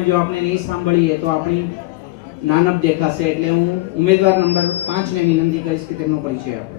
સામે જો આપણે નહીં સાંભળીએ તો આપણી નાનપ દેખાશે, એટલે હું ઉમેદવાર નંબર 5 ને વિનંતી કરીશ કે તેમનો પરિચય આપે.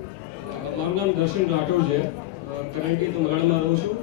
મારું નામ દર્શન રાઠોડ છે. કરન્ટલી તો મલાડમાં રહું છું.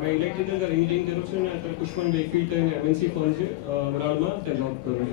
મેં ઇલેક્ટ્રિકલ એન્જિનિયરિંગ કર્યું છે અને અત્યારે પુષ્પન બેકફીલ્ડ અને એમએનસી ફર્મ છે મલાડમાં, ત્યાં જોબ કરું છું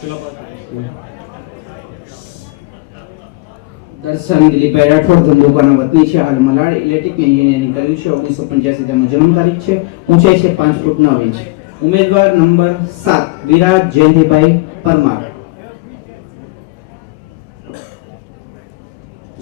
છેલ્લા 5 વર્ષથી. દર્શન દિલીપભાઈ રાઠોડ ધંધુકાના વતની છે, હાલ મલાડ ઇલેક્ટ્રિક એન્જિનિયરિંગ કર્યું છે. 1985 તેમનો જન્મ તારીખ છે. ઊંચાઈ છે 5 ફૂટ 9 ઇંચ. ઉમેદવાર નંબર 7 વિરાજ જયંતિભાઈ પરમાર,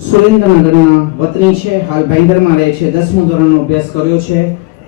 સુરેન્દ્રનગરના વતની છે, હાલ ભાઈંદરમાં રહે છે. 10મું ધોરણનો અભ્યાસ કર્યો છે.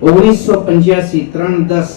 1985 3/10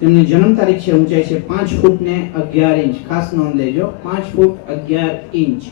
તેમની જન્મ તારીખ છે. ઊંચાઈ છે 5 ફૂટ ને 11 ઇંચ. ખાસ નોંધ લેજો, 5 ફૂટ 11 ઇંચ.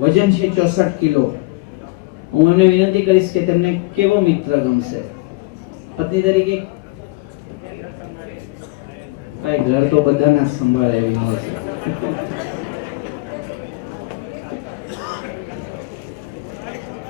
વજન છે 64 કિલો. હું એમને વિનંતી કરીશ કે તેમને કેવો મિત્ર ગમશે પત્ની તરીકે. ભાઈ ઘર તો બધાના સંભાળે એવી હોય છે.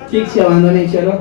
ઠીક છે, વાંધો નહીં. ચલો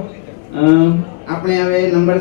આપણે હવે નંબર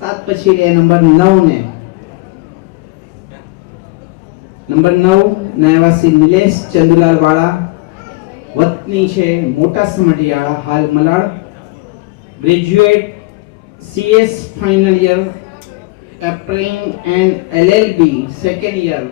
7 પછી લે નંબર 9 ને. નંબર 9 નાયવાસી નિલેશ ચંદુલાલ વાળા, વતની છે મોટા સમઢિયાળા, હાલ Malad. Graduate CS final year appearing and LLB second year.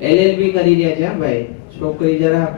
LLB કરી રહ્યા છે ભાઈ, છોકરી જરા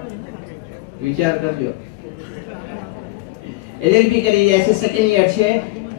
વિચાર કરજો. LLB કરી રહ્યા છે, સેકન્ડ યર છે.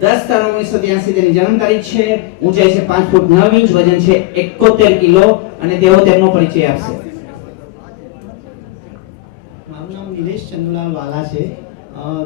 10/3/1983 તેની જન્મ તારીખ છે. ઊંચાઈ છે 5 ફૂટ 9 ઇંચ. વજન છે 71 કિલો અને તેઓ તેમનો પરિચય આપશે. મારું નામ નિલેશ ચંદુલાલ વાલા છે.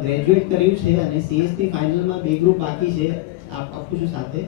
ગ્રેજ્યુએટ કર્યું છે અને CST ફાઇનલમાં 2 ગ્રુપ બાકી છે, આપું છું સાથે,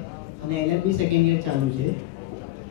અને LLB સેકન્ડ યર ચાલુ છે.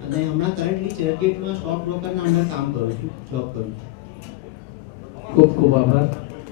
અને હમણાં કરન્ટલી ચર્ચગેટમાં સ્ટોક બ્રોકરના અંદર કામ કરું છું, જોબ કરું છું. ખૂબ ખૂબ આભાર.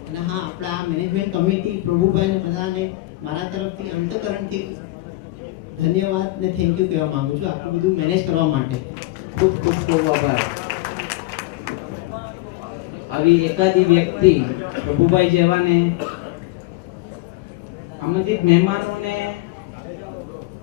અને હા, આપણા આ મેનેજમેન્ટ કમિટી પ્રભુભાઈને બધાને મારા તરફથી અંતઃકરણથી ધન્યવાદ ને થેન્ક યુ કહેવા માંગુ છું, આટલું બધું મેનેજ કરવા માટે. ખૂબ ખૂબ ખૂબ આભાર. આવી એકાદી વ્યક્તિ પ્રભુભાઈ જેવાને આમંત્રિત મહેમાનોને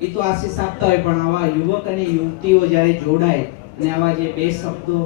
એ તો આશીષ આપતા હોય, પણ આવા યુવક અને યુવતીઓ જ્યારે જોડાય અને આવા જે બે શબ્દો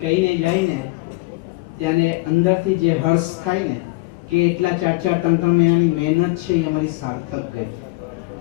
કહીને જાય ને, ત્યારે અંદરથી જે હર્ષ થાય ને કે એટલા 4-4 મહિનાની મહેનત છે એ અમારી સાર્થક ગઈ.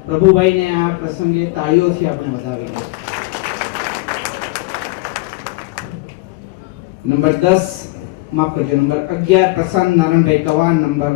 પ્રભુભાઈને આ પ્રસંગે તાળીઓથી આપણે વધાવી દઈએ. નંબર 10 માફ કરજો, નંબર 11 પ્રશાંત નારાયણભાઈ કવાન, નંબર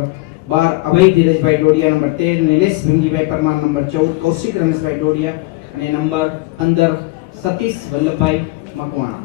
12 અભય ધીરજભાઈ ડોડિયા, નંબર 13 નિલેશ ભીમજીભાઈ પરમાર, નંબર 14 કૌશિક રમેશભાઈ ડોડિયા અને નંબર 15 સતીશ વલ્લભભાઈ મકવાણા.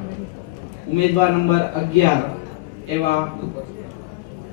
ઉમેદવાર નંબર 11 એવા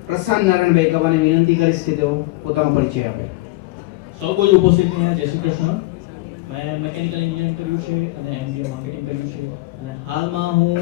પ્રશાંત નારાયણભાઈ કવાને વિનંતી કરીશ કે તેઓ પોતાનો પરિચય આપે. સૌ કોઈ ઉપસ્થિત અહીંયા જય શ્રી કૃષ્ણ. મેં મેકેનિકલ એન્જિનિયરિંગ કર્યું છે અને MBA માર્કેટિંગ કર્યું છે અને હાલમાં હું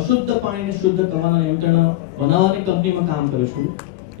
અશુદ્ધ પાણીને શુદ્ધ કરવાના નિયંત્રણ બનાવવાની કંપનીમાં કામ કરું છું.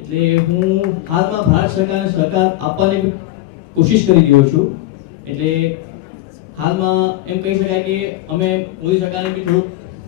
એટલે હું હાલમાં ભારત સરકારને સહકાર આપવાની કોશિશ કરી રહ્યો છું. એટલે હાલમાં એમ કહી શકાય કે અમે મોદી સરકારને બી થોડુંક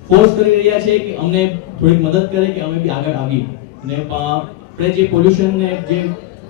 ફોર્સ કરી રહ્યા છીએ કે અમને થોડીક મદદ કરે કે અમે બી આગળ આવીએ અને આપણે જે પોલ્યુશન ને જે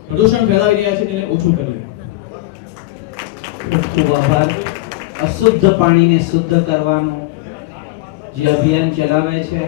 પ્રદૂષણ ફેલાવી રહ્યા છે તેને ઓછું કરીએ. ખૂબ ખૂબ આભાર. અશુદ્ધ પાણીને શુદ્ધ કરવાનું જે અભિયાન ચલાવે છે,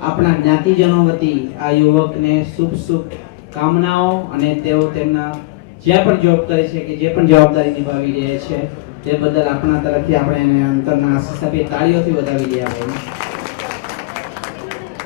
આપણા જ્ઞાતિજનો વતી આ યુવકને શુભ શુભ કામનાઓ અને તેઓ તેમના જ્યાં પણ જોબ કરે છે કે જે પણ જવાબદારી નિભાવી રહ્યા છે તે બદલ આપણા તરફથી આપણે એને અંતરના આશીષ આપી તાળીઓથી વધાવી દઈએ. આપણે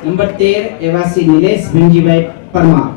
નંબર 13 એવાસી નિલેશ ભીમજીભાઈ પરમાર.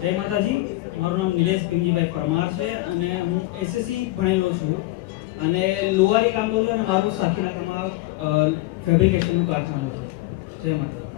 જય માતાજી. મારું નામ નિલેશ ભીમજીભાઈ પરમાર છે અને હું SSC ભણેલો છું અને લુહારી કામ કરું છું અને મારું સાખીનાકામાં ફેબ્રિકેશનનું કારખાનું છે. જય માતાજી.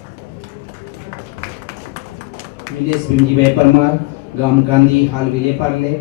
નિલેશ ભીમજીભાઈ પરમાર, ગામ ગાંધી, હાલ વિલેપાર્લે.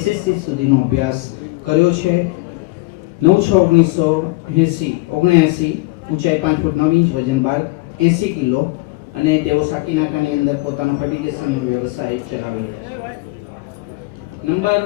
SSC સુધીનો અભ્યાસ કર્યો છે. 9/6/1979, ઊંચાઈ 5 ફૂટ 9 ઇંચ, વજન 80 કિલો અને તેઓ સાકીનાકાની અંદર પોતાનો ફેબ્રિકેશનનો વ્યવસાય ચલાવી રહ્યા છે. નંબર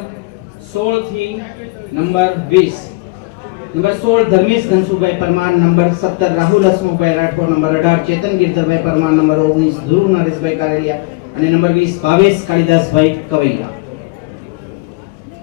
16 થી number 20. Number 16 Dharmesh Dhansukhbhai Parmar, number 17 Rahul Hasmukhbhai Rathod, number 18 Chetan Girdharbhai Parmar, number 19 Dhruv Nareshbhai Kareliya અને નંબર 20 ભાવેશ કાળીદાસભાઈ કવૈયા.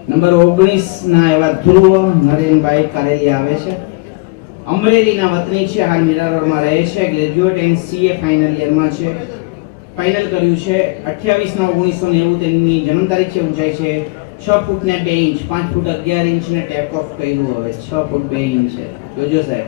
નંબર 19 ના એવા ધ્રુવ નરેનભાઈ કારેલિયા આવે છે. અમરેલીના વતની છે, હાલ મીરા રોડમાં રહે છે, ગ્રેજ્યુએટ એન્ડ સીએ ફાઇનલ યરમાં છે. ફાઇનલ કર્યું છે 28/9/1990 તેમની જન્મ તારીખ છે. ઊંચાઈ છે 6 ફૂટ ને 2 ઇંચ, 5 ફૂટ 11 ઇંચ ને ટેક ઓફ કર્યું. હવે 6 ફૂટ 2 ઇંચ છે. જોજો સાહેબ,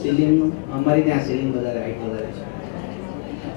સીલિંગ અમારી ત્યાં સીલિંગ વધારે હાઈટ વધારે છે.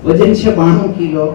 વજન છે 92 કિલો.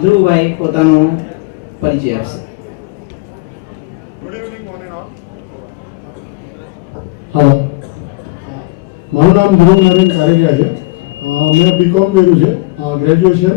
ધ્રુવભાઈ પોતાનો પરિચય આપશે. હા, મારું નામ ધ્રુવ નરેન કારેલિયા છે. મેં બીકોમ કર્યું છે, ગ્રેજ્યુએશન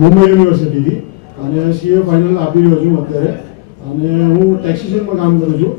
મુંબઈ યુનિવર્સિટીથી, અને સીએ ફાઇનલ આપી રહ્યો છું અત્યારે. અને હું ટેક્સેશનમાં કામ કરું છું,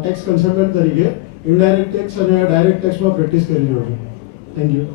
ટેક્સ કન્સલ્ટન્ટ તરીકે. ઇનડાયરેક્ટ ટેક્સ અને ડાયરેક્ટ ટેક્સમાં પ્રેક્ટિસ કરી રહ્યો છું. Thank you.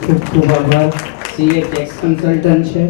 ખૂબ ખૂબ આભાર. સીએ ટેક્સ કન્સલ્ટન્ટ છે.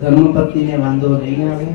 ધર્મપત્નીને વાંધો નહીં આવે.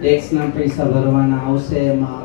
ટેક્સના પૈસા ભરવાના આવશે, એમાં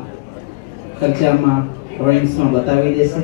ખર્ચામાં ડ્રોઈંગ્સમાં બતાવી દેશે.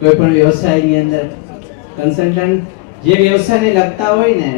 કોઈ પણ વ્યવસાયની અંદર કન્સલ્ટન્ટ જે વ્યવસાયને લગતા હોય ને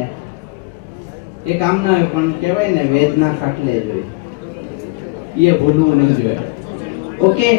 એ કામ ના હોય, પણ કહેવાય ને વેદના ખાટલે જોઈએ, એ ભૂલવું નહીં જોઈએ. ઓકે,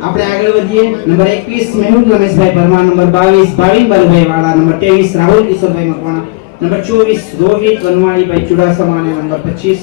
આપણે આગળ વધીએ. નંબર 21 મેહુલ રમેશભાઈ પરમાર, નંબર 22 ભાવિન બાલુભાઈ વાળા, નંબર 23 રાહુલ કિશોરભાઈ મકવાણા, નંબર 24 રોહિત વનવાણીભાઈ ચુડાસમા અને નંબર 25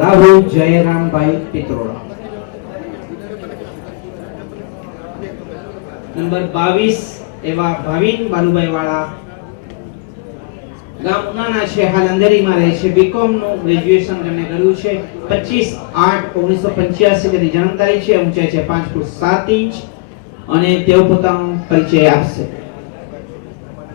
રાહુલ જયરામભાઈ પિત્રોડા. નંબર 22 એવા ભાવિન બાલુભાઈ વાળા, ગામ ઉનાના છે, હાલ અંધેરીમાં રહે છે, બીકોમ નું ગ્રેજ્યુએશન તેમણે કર્યું છે. 25/8/1985 તેની જન્મ તારીખ છે. ઊંચાઈ છે 5 ફૂટ 7 ઇંચ અને તેઓ પોતાનો પરિચય આપશે.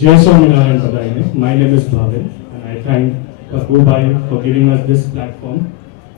Jai Swaminarayan Padaine. My name is Bhavin, and I thank Prabhubai for giving us this platform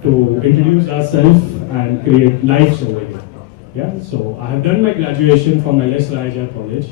to introduce ourselves and create lives over here. Yeah, so I have done my graduation from LS Raja College,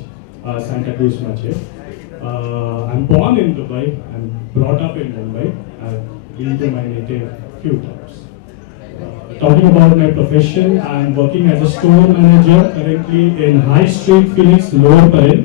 Santa Cruz, Mache. I'm born in Dubai. I'm brought up in Mumbai. I've been to my native few times. Talking about my profession, I'm working as a store manager currently in High Street, Phoenix, Lower Parel.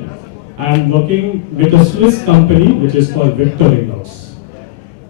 I'm working with a Swiss company which is called Victorinox.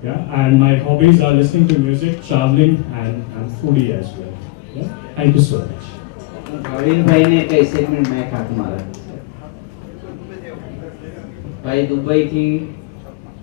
Yeah, and my hobbies are listening to music, traveling, and foodie as well. Yeah, thank you so much. ભાવિનભાઈને કઈ segment મેં હાથ મારે. ભાઈ દુબઈથી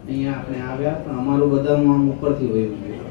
અહીંયા આપણે આવ્યા, પણ અમારું બધાનું આમ ઉપરથી વયું ગયું.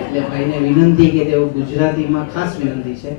એટલે ભાઈને વિનંતી કે તેઓ ગુજરાતીમાં, ખાસ વિનંતી છે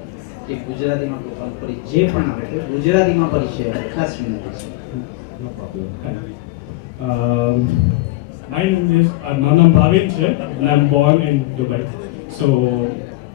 કે ગુજરાતીમાં જે પણ આવે તે ગુજરાતીમાં પરિચય આપે. ખાસ વિનંતી છે. No problem. My name is Nanam Bhavin છે, and I'm born in Dubai. So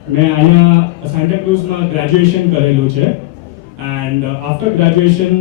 મેં અહીંયા સાન્ટા ક્રુઝમાં ગ્રેજ્યુએશન કરેલું છે, એન્ડ આફ્ટર ગ્રેજ્યુએશન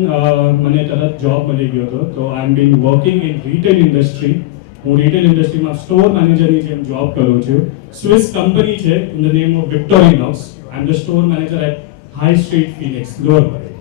મને તરત જોબ મળી ગયો હતો. તો I am been working in retail industry. હું રિટેલ ઇન્ડસ્ટ્રીમાં સ્ટોર મેનેજરની જેમ જોબ કરું છું. સ્વિસ કંપની છે in the name of Victorinox. I am the store manager at high street, Phoenix, Lower Parel.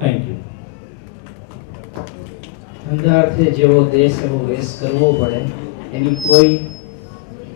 Thank you. ધંધાર્થે જેવો દેશ એવો વેશ કરવો પડે, એની કોઈ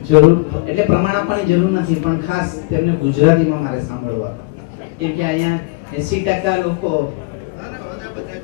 જરૂર, એટલે પ્રમાણ આપવાની જરૂર નથી, પણ ખાસ તેમને ગુજરાતીમાં મારે સાંભળવા. કેમ કે અહીંયા 80% લોકો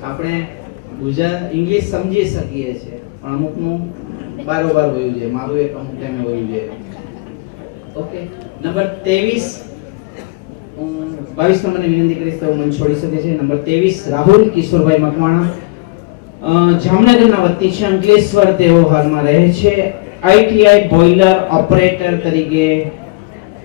આપણે ઇંગ્લિશ સમજી શકીએ છીએ, પણ અમુકનું બારોબાર વયું છે. મારું એક અમુક ટાઈમે વયું છે. ઓકે, નંબર 23 હું 22 નંબરની વિનંતી કરીશ તો મને છોડી શકે છે. નંબર 23 રાહુલ કિશોરભાઈ મકવાણા, જામનગરના વતની છે, અંકલેશ્વર તેઓ હાલમાં રહે છે. આઈટીઆઈ બોઇલર ઓપરેટર તરીકે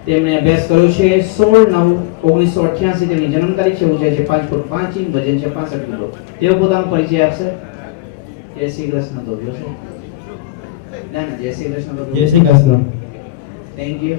તેમણે અભ્યાસ કર્યો છે. 16/9/1988 તેમની જન્મ તારીખ છે. ઊંચાઈ છે 5 ફૂટ 5 ઇંચ, વજન છે 65 કિલો. તેઓ પોતાનો પરિચય આપશે. જય શ્રી કૃષ્ણ. તો જોશો ના ના, જય શ્રી કૃષ્ણ. જય શ્રી કૃષ્ણ. Thank you.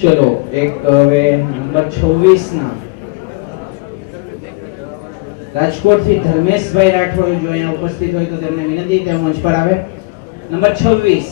ચલો, એક હવે નંબર 26 ના રાજકોટથી ધર્મેશભાઈ રાઠોડ જો અહીંયા ઉપસ્થિત હોય તો તેમને વિનંતી તેઓ મંચ પર આવે. Number 26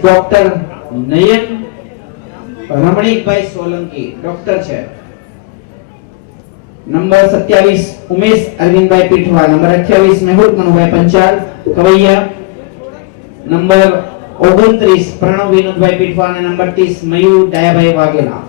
doctor Nayan Ramnikbhai Solanki, doctor છે. Number 27 Umesh Arvindbhai Pithva, number 28 Mehul Manubhai Panchal Kavaiya, number 29 Pranav Vinodbhai Pithva અને નંબર 30 મયુર ડાયાભાઈ વાઘેલા.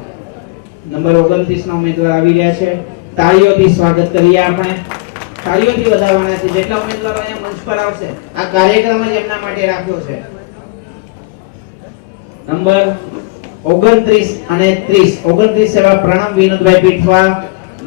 નંબર 29 ના ઉમેદવાર આવી રહ્યા છે. તાળીઓથી સ્વાગત કરીએ આપણે. તાળીઓથી વધારવાના છે. જેટલા ઉમેદવારો અહીંયા મંચ પર આવશે આ કાર્યક્રમ જ એમના માટે રાખ્યો છે. નંબર 29 અને 30. 29 એવા પ્રણવ વિનોદભાઈ પીઠવા,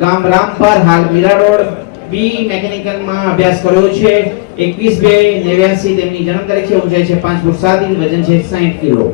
ગામ રામપર, હાલ મીરા રોડ, બી મેકેનિકલ માં અભ્યાસ કર્યો છે. 21/2/89 તેમની જન્મ તારીખ છે. ઊંચાઈ છે 5 ફૂટ 7 ઇંચ, વજન છે 60 કિલો.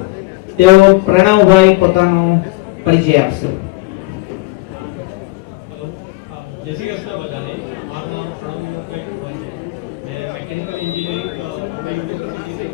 તેઓ પ્રણવભાઈ પોતાનો પરિચય આપશે. જય શ્રી કૃષ્ણ બધાને. મારું નામ પ્રણવ વિનોદભાઈ પીઠવા છે. મેં મેકેનિકલ એન્જિનિયરિંગ મુંબઈ યુનિવર્સિટીથી.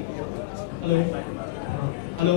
હેલો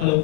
હેલો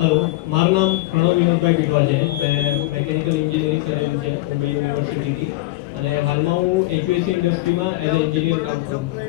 હેલો મારું નામ પ્રણવ વિનોદભાઈ પીઠવા છે. મેં મેકેનિકલ એન્જિનિયરિંગ કરેલું છે મુંબઈ યુનિવર્સિટીથી અને હાલમાં હું એક્યુએસી ઇન્ડસ્ટ્રીમાં એઝ અ એન્જિનિયર કામ કરું છું.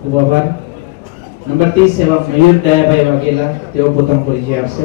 ખૂબ આભાર. નંબર 30 એવા મયુર દયાભાઈ વાઘેલા, તેઓ પોતાનો પરિચય આપશે.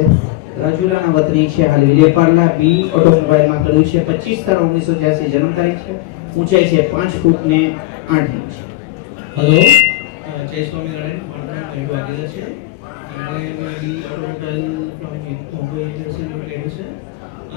રાજુલાના વતની છે, હાલ વિલેપાર્લા, બી ઓટોમોબાઈલમાં કર્યું છે. 25/3/1986 જન્મ તારીખ છે. ઊંચાઈ છે 5 ફૂટ ને 8 ઇંચ. હેલો જય સ્વામિનારાયણ. મારું નામ મયુર વાઘેલા છે અને મેં બી ઓટોમોબાઈલ ફ્રોમ મુંબઈ યુનિવર્સિટીમાં કર્યું છે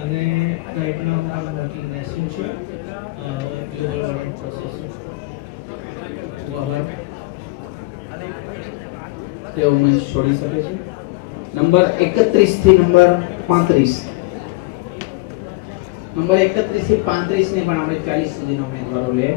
અને રાઈટ નાઉ આઈ એમ working as essential global warming process. ખૂબ આભાર. તેઓ મંચ છોડી શકે છે. નંબર 31 થી નંબર 35. નંબર 31 થી 35 ને પણ આપણે 40 સુધીના ઉમેદવારો લે.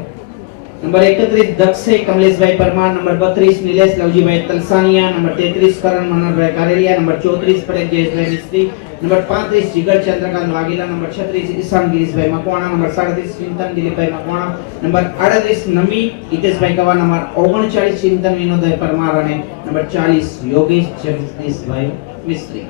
નંબર 31 દક્ષે કમલેશભાઈ પરમાર, નંબર 32 નિલેશ લવજીભાઈ તલસાનિયા, નંબર 33 કરણ મનોહરભાઈ કારેલિયા, નંબર 34 પરેશ જયેશભાઈ મિસ્ત્રી, નંબર 35 જીગર ચંદ્રકાંત વાઘેલા, નંબર 36 ઈશાન ગિરીશભાઈ મકવાણા, નંબર 37 ચિંતન દિલીપભાઈ મકવાણા, નંબર 38 નમી હિતેશભાઈ કવા, નંબર 39 ચિંતન વિનોદભાઈ પરમાર અને નંબર 40 યોગેશ જગદીશભાઈ મિસ્ત્રી.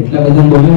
એટલા બધા બોલે ને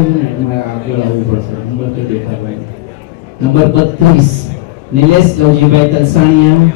મારે આગળ આવવું પડશે. નંબર તો દેખાડવાય. નંબર 32 નિલેશ લવજીભાઈ તલસાણિયા,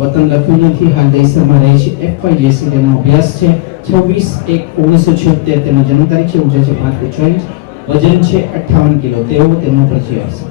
વતન લખ્યું નથી, હાલ દહીસરમાં રહે છે. FYJC તેમનો અભ્યાસ છે. 26/1/1976 તેમનો જન્મ તારીખ છે. ઊંચાઈ છે 5 ફૂટ 6 ઇંચ, વજન છે 58 કિલો. તેઓ તેમનો પરિચય આપશે.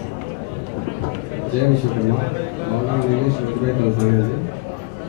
જય વિશ્વકર્મા. મારું નામ નિલેશ લવજીભાઈ તલસાણિયા છે.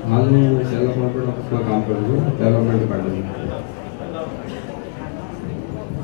હાલ હું સેલ કોર્પોરેટ ઓફિસમાં કામ કરું છું, ડેવલપમેન્ટ ડિપાર્ટમેન્ટ.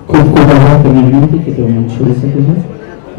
ખૂબ ખૂબ આભાર. તમને વિનંતી કે તેઓ મંચ છોડી શકે છે.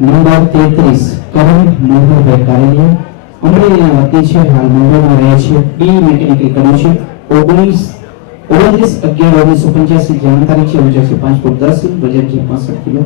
નંબર 33 કરણ મનોહરભાઈ કારેલિયા, અમરેલીના વતની છે, હાલ મુંબઈમાં રહે છે. બી મેકેનિકલ કર્યું છે. 29/11/1985 જન્મ તારીખ છે. ઊંચાઈ છે 5 ફૂટ 10 ઇંચ, વજન છે 65 કિલો.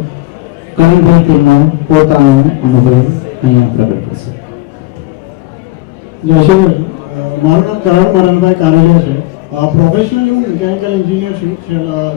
કરણભાઈ તેમનો પોતાનો અનુભવ અહીંયા પ્રગટ કરશે. જય શ્રી કૃષ્ણ. મારું નામ કરણ મરણભાઈ કારેલિયા છે. પ્રોફેશનલી હું મિકેનિકલ એન્જિનિયર છું.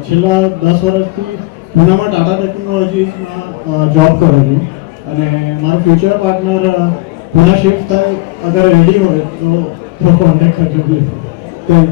છેલ્લા 10 વર્ષથી પુનામાં ટાટા ટેકનોલોજીસમાં જોબ કરું છું અને મારો ફ્યુચર પાર્ટનર પુના શિફ્ટ થાય અગર રેડી હોય તો કોન્ટેક્ટ કરજો પ્લીઝ. થેન્ક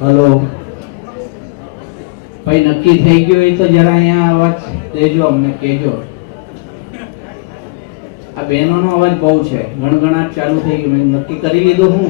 હેલો ભાઈ, નક્કી થઈ ગયું હોય તો જરા અહીંયા અવાજ દેજો, અમને કહેજો. આ બહેનોનો અવાજ બહુ છે. ગણગણાટ ચાલુ થઈ ગયું. મેં નક્કી કરી લીધું. હું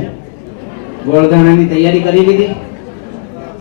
ગોળધાણાની તૈયારી કરી લીધી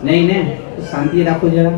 નહીં ને? તો શાંતિ રાખો જરા.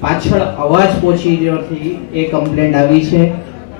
પાછળ અવાજ પહોંચી ગયોથી એ કમ્પ્લેન્ટ આવી છે.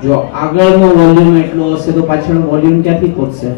જો આગળનો વોલ્યુમ એટલો હશે તો પાછળ વોલ્યુમ ક્યાંથી પહોંચશે?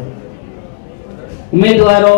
ઉમેદવારો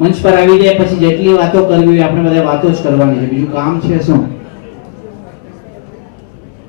મંચ પર આવી જાય પછી જેટલી વાતો કરવી હોય આપણે બધા વાતો જ કરવાની છે. બીજું કામ છે શું?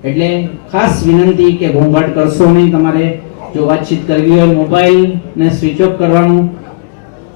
એટલે ખાસ વિનંતી કે ઘોંઘાટ કરશો નહીં. તમારે જો વાતચીત કરવી હોય મોબાઈલ ને સ્વિચ ઓફ કરવાનું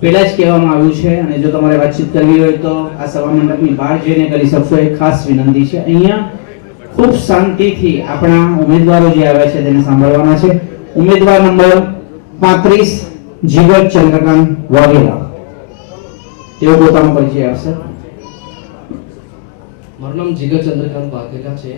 પહેલા જ કહેવામાં આવ્યું છે અને જો તમારે વાતચીત કરવી હોય તો આ સભા મંડપની બહાર જઈને કરી શકશો. એ ખાસ વિનંતી છે. અહીંયા ખૂબ શાંતિથી આપણા ઉમેદવારો જે આવ્યા છે તેને સાંભળવાના છે. ઉમેદવાર નંબર 35 જીગર ચંદ્રકાંત વાઘેલા, તેઓ પોતાનો પરિચય આપશે. મારું નામ જીગર ચંદ્રકાંત વાઘેલા છે.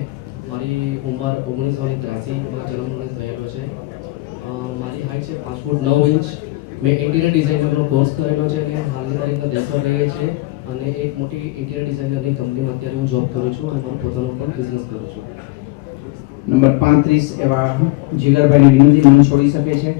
મારી ઉંમર 1983 જન્મ થયેલો છે. મારી હાઈટ છે 5 ફૂટ 9 ઇંચ મેં ઇન્ટિરિયર ડિઝાઇનરનો કોર્સ કરેલો છે અને હાલની તારીખમાં દેશમાં રહીએ છીએ અને એક મોટી ઇન્ટિરિયર ડિઝાઇનરની કંપનીમાં અત્યારે હું જોબ કરું છું અને મારો પોતાનો પણ બિઝનેસ કરું છું. નંબર 35 એવા જીગરભાઈની વિનંતી મન છોડી શકે છે.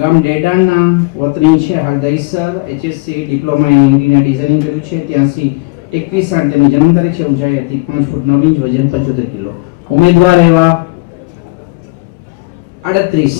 ગામ ડેડાણના વતની છે, હાલ દહીસર HSC diploma in interior designing કર્યું છે. 81 તેમની જન્મ તારીખ છે. ઊંચાઈ હતી 5 ફૂટ 9 ઇંચ, વજન 75 કિલો. ઉમેદવાર એવા 38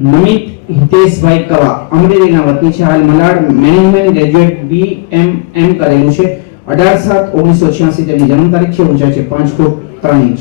નમિત હિતેશભાઈ કવા અમરેલીના વતની છે, હાલ મલાડ મેનેજમેન્ટ ગ્રેજ્યુએટ BMM કરેલું છે. 18/7/1986 તેમની જન્મ તારીખ છે. ઊંચાઈ છે 5 ફૂટ 3 ઇંચ.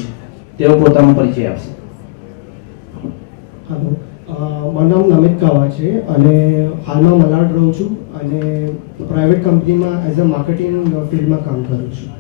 તેઓ પોતાનો પરિચય આપશે. હાલો, મારું નામ નમિત કાવા છે અને હાલમાં મલાડ રહું છું અને પ્રાઇવેટ કંપનીમાં એઝ અ માર્કેટિંગ ફિલ્ડમાં કામ કરું છું.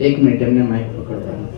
એક મિનિટ એમને માઇક પકડવાનું.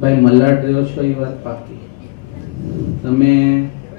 ભાઈ મલાડ રહ્યો છો એ વાત પાકી, તમે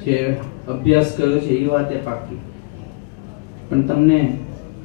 જે અભ્યાસ કર્યો છે એ વાત એ પાકી, પણ તમને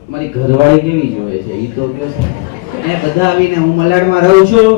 મારી ઘરવાળી કેવી જોવે છે એ તો કહો. એ બધા આવીને હું મલાડમાં રહું છું,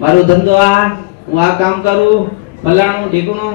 મારો ધંધો આ, હું આ કામ કરું, ફલાણું ઢીકણું,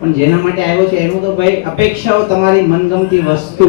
પણ જેના માટે આવ્યો છે એનું તો ભાઈ અપેક્ષાઓ, તમારી મનગમતી વસ્તુ,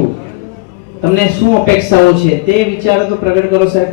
તમને શું અપેક્ષાઓ છે તે વિચારો તો પ્રગટ કરો સાહેબ.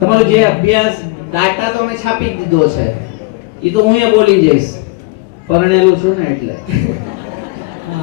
તમારો જે અભ્યાસ ડાટા તો અમે છાપી જ દીધો છે, એ તો હું એ બોલી જઈશ, પરણેલું છું ને એટલે.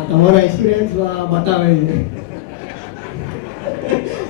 તમારો એક્સપિરિયન્સ બતાવે છે.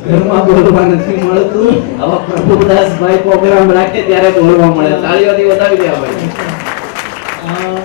ઘરમાં બોલવા નથી મળતું, હવે પ્રભુદાસભાઈ પ્રોગ્રામ રાખે ત્યારે બોલવા મળે. તાળીઓથી વધાવી દેવા ભાઈ.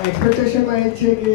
એક્સપેક્ટેશનમાં એ છે કે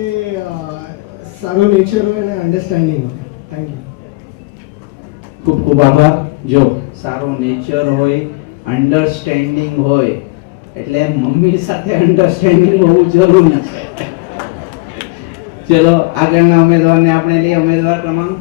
સારું નેચર હોય અને અન્ડરસ્ટેન્ડિંગ હોય. Thank you. ખૂબ ખૂબ આભાર. જો સારું નેચર હોય, અન્ડરસ્ટેન્ડિંગ હોય, એટલે મમ્મી સાથે અન્ડરસ્ટેન્ડિંગ હોવું જરૂરી છે. ચલો આગળના ઉમેદવારને આપણે લઈએ. ઉમેદવાર ક્રમાંક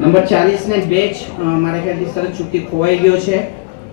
નંબર 40 ને બેચ મારે ખ્યાલથી સરસ ચૂકતી ખોવાઈ ગયો છે,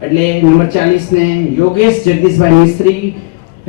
એટલે નંબર 40 ને યોગેશ જગદીશભાઈ મિસ્ત્રી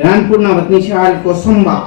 રાનપુરના વતની છે, હાલ કોસંબા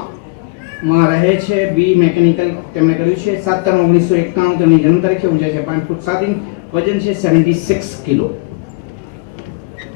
માં રહે છે. બી મેકેનિકલ તેમણે કર્યું છે. 7/3/1991 તેમની જન્મ તારીખ છે. ઊંચાઈ છે 5 ફૂટ 7 ઇંચ, વજન છે 76 કિલો.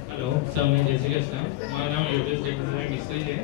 હેલો સર, જય શ્રી કૃષ્ણ. મારું નામ યોગેશ જગદીશભાઈ મિસ્ત્રી છે.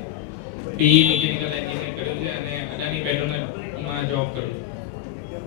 પીઈ મિકેનિકલ એન્જિનિયર કર્યું છે અને અદાની પેટ્રોલમાં જોબ કરું છું.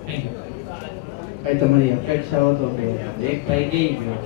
Thank you. ભાઈ તમારી અપેક્ષાઓ તો કે એક ભાઈ ગઈ ગયો.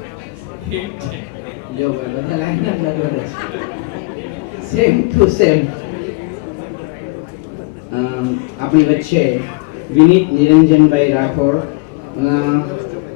જો ભાઈ બધા લાઈન જ લગાવે છે, સેમ ટુ સેમ. આપણી વચ્ચે વિનીત નિરંજનભાઈ રાઠોડ,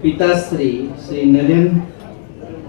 પિતાશ્રી શ્રી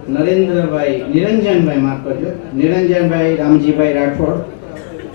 નરેન્દ્રભાઈ નિરંજનભાઈ, માફ કરજો, નિરંજનભાઈ રામજીભાઈ રાઠોડ.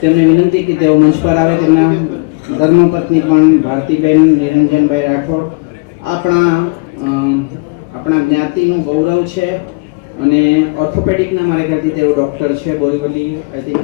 તેમને વિનંતી કે તેઓ મંચ પર આવે. તેમના ધર્મપત્ની પણ ભારતીબેન નિરંજનભાઈ રાઠોડ આપણા જ્ઞાતિનું ગૌરવ છે અને ઓર્થોપેડિકના મારે ખ્યાલથી તેઓ ડૉક્ટર છે. બોરીવલી આઈ થિંક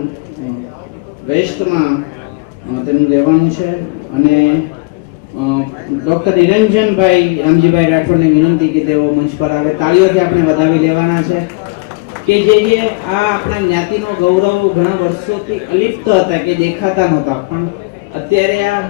વેસ્ટમાં તેમનું રહેવાનું છે. અને ડૉક્ટર નિરંજનભાઈ રામજીભાઈ રાઠોડને વિનંતી કે તેઓ મંચ પર આવે. તાળીઓથી આપણે વધાવી લેવાના છે કે જે આ આપણા જ્ઞાતિનો ગૌરવ ઘણા વર્ષોથી અલિપ્ત હતા, કે દેખાતા નહોતા, પણ અત્યારે આ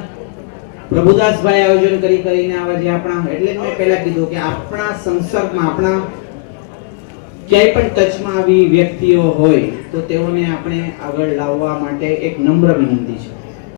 પ્રભુદાસભાઈ આયોજન કરીને આવે છે આપણા. એટલે મેં પહેલા કીધું કે આપણા સંસર્ગમાં, આપણા ક્યાંય પણ ટચમાં આવી વ્યક્તિઓ હોય તો તેઓને આપણે આગળ લાવવા માટે એક નમ્ર વિનંતી છે.